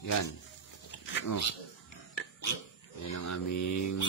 Yan. Oh. Yan ang aming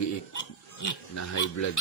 biik na high blood.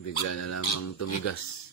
Bigla na lamang tumigas.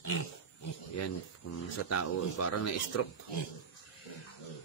Yan, kung sa tao parang na-stroke.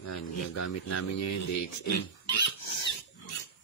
Yan, gagamit namin yung DXN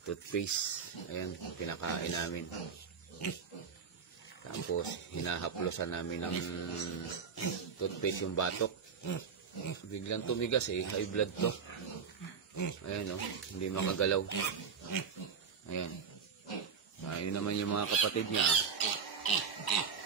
toothpaste. Ayan, pinakain namin. Tapos hinahaplosan namin ng toothpaste yung batok. Biglang tumigas high blood to. Ayan hindi makagalaw. Ayan. Ayun naman yung mga kapatid niya.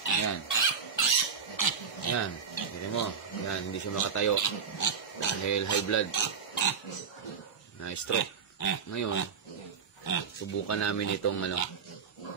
Ayan. Ayan. Tignan mo. Ayan, hindi siya makatayo. Dahil high blood. Na-stroke. Ngayon, subukan namin itong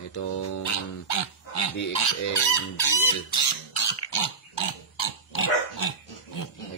itong DXN GL.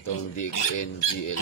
Itong DXN GL.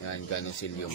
Yan, Ganosillium.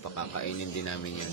Pakakainin din namin yan.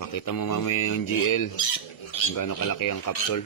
Pakita mo mamaya yung GL kung gaano kalaki ang capsule.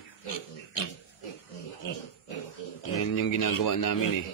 Yan yung ginagawa namin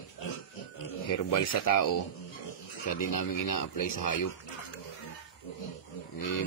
herbal sa tao, siya din namin ina-apply sa hayop.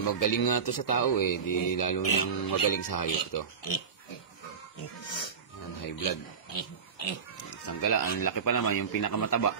Magaling nga to sa tao di lalo nang magaling sa hayop to. Yan, high blood. Sanggala, ang laki pa naman yung pinakamataba.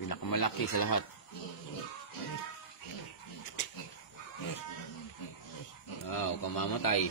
Pinakamalaki sa lahat. Huwag kang mamatay.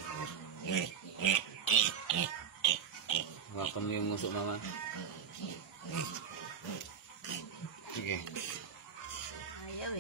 Hawakan mo yung nguso, mama. Sige. Ayaw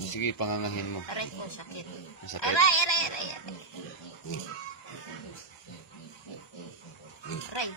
Sige, pangangahin mo. Aray ko, sakit. Masakit. Aray.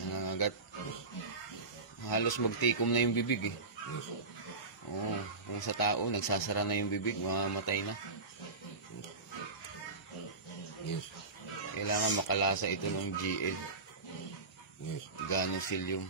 Nangangagat. Halos magtikom na yung bibig kung sa tao, nagsasara na yung bibig, mamamatay na. Kailangan makalasa ito ng GL. Ganosillium.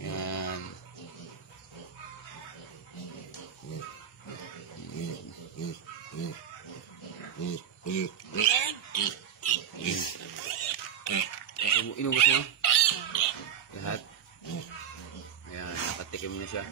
Yan. Inubos mo? Lahat? Ayan, nakatikim na siya.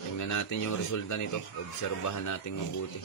Tingnan natin yung resulta nito. Obserbahan natin mabuti.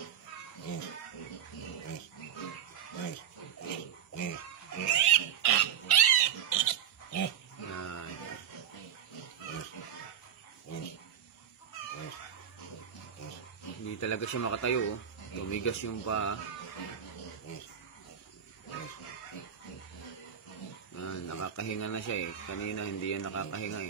Hindi talaga siya makatayo. Tumigas yung paa. Nakakahinga na siya Kanina hindi yan nakakahinga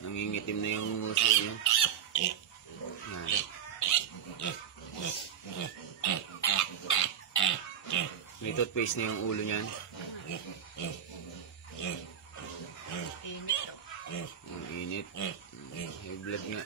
Nangingitim na yung nguso niya. May toothpaste na yung ulo niyan. Ang init. High blood nga.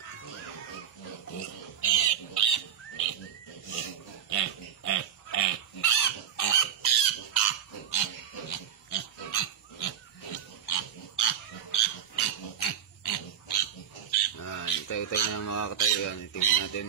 Tayo na makakatayo yan. Tingnan natin.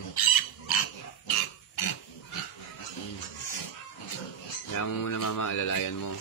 Kaya mo muna mama, alalayan mo.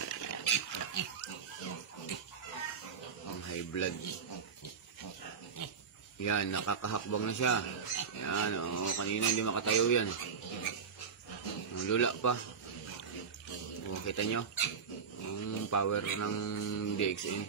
Ang high blood. Yan, nakakahakbang na siya. Yan, kanina hindi makatayo yan. Ang lula pa. Kita nyo? Ang power ng DXN.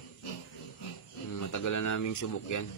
Matagal na naming subok yan.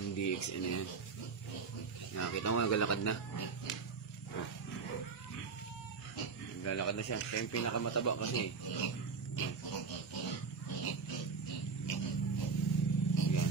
Yung DXN yan. Nakakita mo, nagalakad na. Nagalakad na siya. Siya yung pinakamataba kasi. Ayan.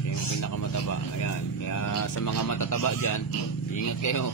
Siya yung pinakamataba. Ayan. Kaya sa mga matataba dyan, ingat kayo.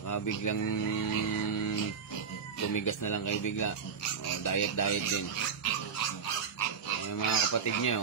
Baka biglang tumigas na lang kayo bigla. Diet din. Yung mga kapatid niya,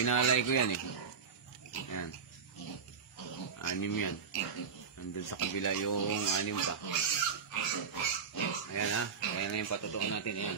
winalay ko yan eh. Yan. 6 yan. Nandun sa kabila yung 6 pa. Ayan ha. Ayan na yung patutukan natin. Ayan.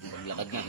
Paglakad na.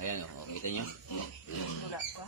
Ayan kita nyo? Wala pa.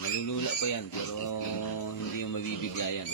Nalulula pa yan. Pero hindi yung mabibigla yan.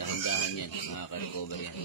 Dahan-dahan yan. Makaka-recover yan.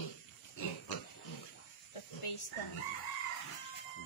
Toothpaste lang.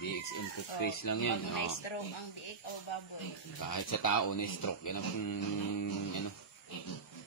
DXN toothpaste lang yan. Pag na-stroke ang diik o baboy. Kahit sa tao na stroke, yan ang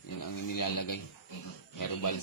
yun ang nilalagay. Herbal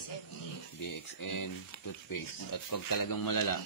DXN toothpaste. At pag talagang malala,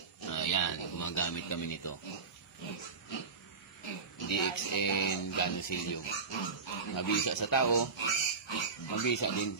yan, gumagamit kami nito. DXN Ganusilio. Mabisa sa tao, mabisa din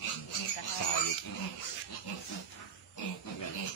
sa hayop.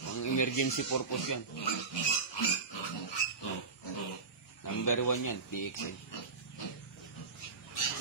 Ang emergency purpose yan. Number 1 yan, DXN.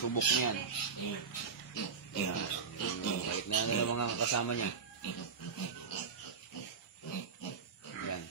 Subok niyan. Kahit na mga kasama niya. Yan.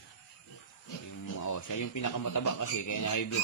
Siya yung pinakamataba kasi, kaya niya high blood.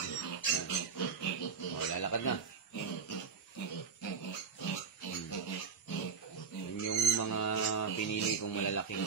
Lalakad na. Yun yung mga pinili kong malalaki.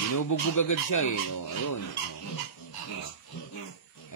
Binubugbog agad siya eh. Ayun.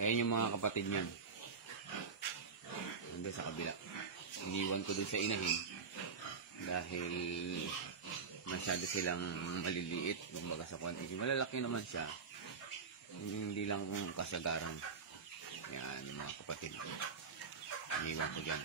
Ayan yung mga kapatid niyan. Nandun sa kabila. Iniwan ko dun sa inahin. Dahil masyado silang maliliit. Kumbaga sa quantity. Malalaki naman siya. Hindi lang kasagaran. Yan yung mga kapatid. Iniwan ko dyan.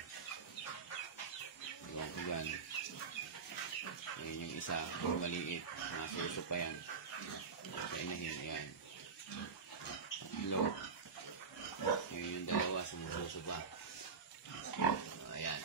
Ayan yung isa. Yung maliit. Nasuso pa yan. Sa inahin. Ayan. Ayan yung dalawa. Sumususo pa. Ayan.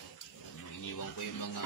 Iniwan ko yung mga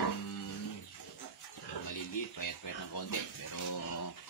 maliliit. Payat-payat ng konti. Pero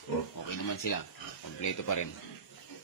okay naman sila. Kompleto pa rin.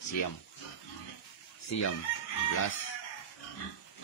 Siyam plus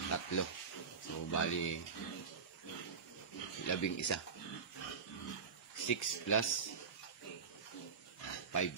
3. So bali 11. 6 plus 5.